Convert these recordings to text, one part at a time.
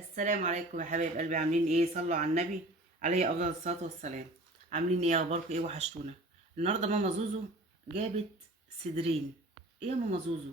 السلام عليكم يا حبايب قلبي، عاملين ايه؟ صلوا على النبي عليه افضل الصلاه والسلام. عاملين ايه؟ اخباركم ايه؟ وحشتونا. النهارده ماما زوزو جابت صدرين. ايه يا ماما زوزو؟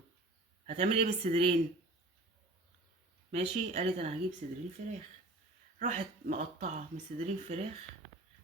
هتعملي ايه بالصدرين؟ ماشي، قالت انا هجيب صدرين فراخ. راحت مقطعه من صدرين فراخ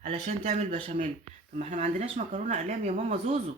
علشان تعمل بشاميل. طب ما احنا ما عندناش مكرونه اقلام يا ماما زوزو.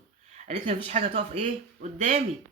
قالت لي مفيش حاجه تقف ايه قدامي.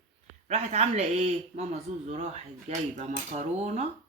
راحت عامله ايه ماما زوزو؟ راحت جايبه مكرونه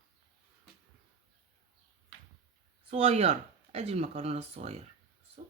صغيرة. ادي المكرونة الصغيرة. بصوا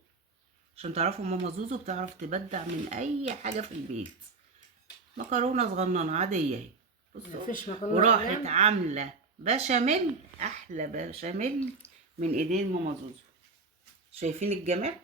عشان تعرفوا ماما زوزو بتعرف تبدع من اي حاجة في البيت. مكرونة صغننة عادية اهي. بصوا مفيش مكرونه وراحت اقلام. عاملة بشاميل، احلى بشاميل من ايدين ماما زوزو. شايفين الجمال؟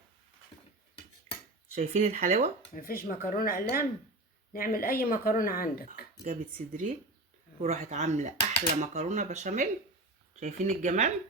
شايفين الحلاوة؟ مفيش مكرونه اقلام. نعمل اي مكرونه عندك. جابت صدرين وراحت عاملة احلى مكرونة بشاميل. شايفين الجمال؟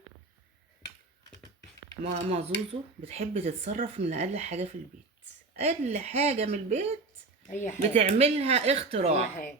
ماما زوزو بتحب تتصرف من اقل حاجة في البيت. اقل حاجة من البيت اي حاجه. بتعملها اي اختراع. حاجه.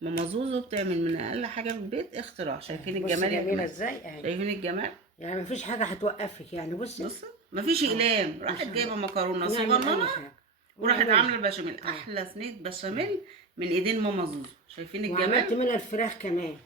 ماما زوزو بتعمل من اقل حاجه في البيت اختراع. شايفين بصي الجمال يا جميله جماعه؟ ازاي اهي. شايفين الجمال؟ يعني مفيش حاجه هتوقفك، يعني بصي. بص مفيش اقلام. راحت جايبه مكرونه نعمل اي صغننه حاجه. وراحت ونعملها. عامله البشاميل. احلى صينيه بشاميل من ايدين ماما زوزو. شايفين وعملت الجمال؟ منها الفراخ كمان.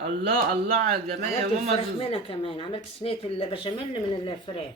الله الله على الجمال يا عملت ماما الفراخ زوزو. منها كمان، عملت صينيه البشاميل من الفراخ.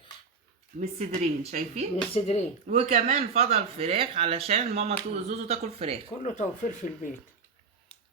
من الصدرين شايفين؟ من الصدرين. وكمان فضل فراخ علشان ماما زوزو تاكل فراخ. كله توفير في البيت.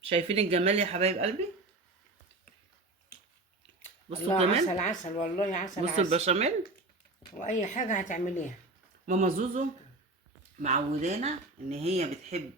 شايفين الجمال يا حبايب قلبي؟ بصوا الله، كمان. عسل عسل والله، عسل بصوا عسل. البشاميل. واي حاجه هتعمليها. ماما زوزو معودانا ان هي بتحب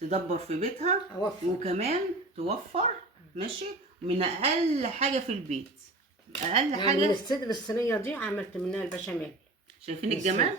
تدبر في بيتها أوفر. وكمان توفر. ماشي، من اقل حاجه في البيت. اقل يعني من حاجه. الصدر الصينيه دي عملت منها البشاميل. شايفين الجمال؟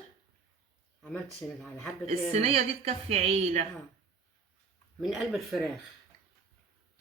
عملت صينيه على حد الصينيه دي تكفي عيله. من قلب الفراخ.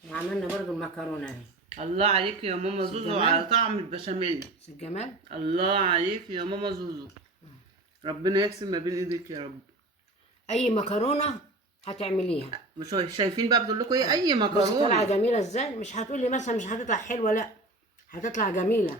وعملنا برضو المكرونه اهي. الله عليك يا ماما زوزو الجمال. على طعم البشاميل. الجمال. الله عليك يا ماما زوزو. ربنا يكسب ما بين ايديك يا رب. اي مكرونه هتعمليها. مش شايفين بقى؟ بقول لكم ايه، اي بس طالعه مكرونه. جميله ازاي. مش هتقولي مثلا مش هتطلع حلوه، لا. هتطلع جميله.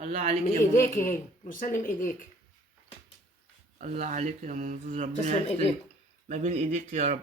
الله عليك من يا ماما ايديك زوزو. اهي، وسلم ايديك. الله عليك يا ماما زوزو. ربنا تسلم يكسب ايديكم. ما بين ايديك يا رب.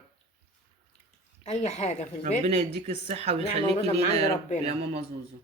اي حاجه في البيت. ربنا يديك الصحة نعمة ويخليكي ورضا من لينا عند يا رب ربنا. يا ماما زوزو.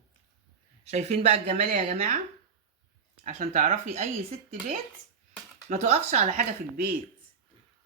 شايفين بقى الجمال يا جماعة؟ عشان تعرفي أي ست بيت ما تقفش على حاجة في البيت.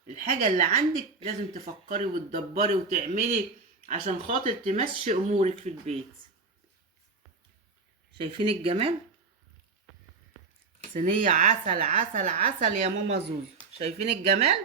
الحاجة اللي عندك لازم تفكري وتدبري وتعملي عشان خاطر تمشي أمورك في البيت. شايفين الجمال؟ صينية عسل عسل عسل يا ماما زوزو. شايفين الجمال؟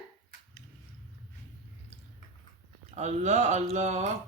الله الله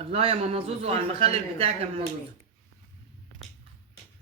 الله يا ماما زوزو على المخلل بتاعك يا ماما زوزو.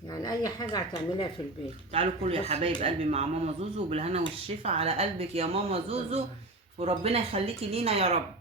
يعني اي حاجه هتعمليها في البيت. تعالوا كلوا يا حبايب قلبي مع ماما زوزو، بالهنا والشفا على قلبك يا ماما زوزو، وربنا يخليكي لينا يا رب.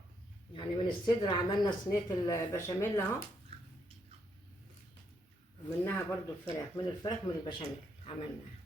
يعني من الصدر عملنا صينيه البشاميل اهو. ومنها برضو الفراخ، من الفراخ من البشاميل عملناها.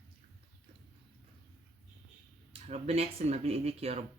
ربنا يحسن ما بين ايديك يا رب.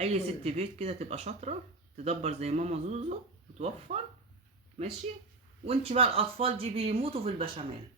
اي ست بيت كده تبقى شاطره تدبر زي ماما زوزو وتوفر. ماشي. وانت بقى الاطفال دي بيموتوا في البشاميل،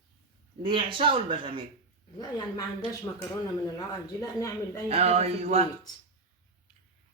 بيعشقوا البشاميل. لا يعني ما عندهاش مكرونه من العقل دي، لا نعمل اي حاجه في ايوه. البيت.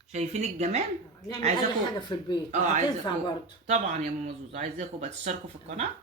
شايفين الجمال؟ نعمل اي حاجه في البيت هتنفع عايزاكم برضه. طبعا يا ماما زوزو. عايزاكم بقى تشتركوا في القناه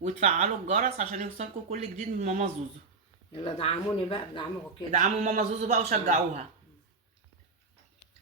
وتفعلوا الجرس عشان يوصلكم كل جديد من ماما زوزو. يلا دعموني بقى، دعموكوا كده. ادعموا ماما زوزو بقى وشجعوها.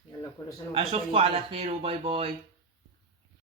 يلا كل سنه وانتم اشوفكم طيبين. على خير وباي باي.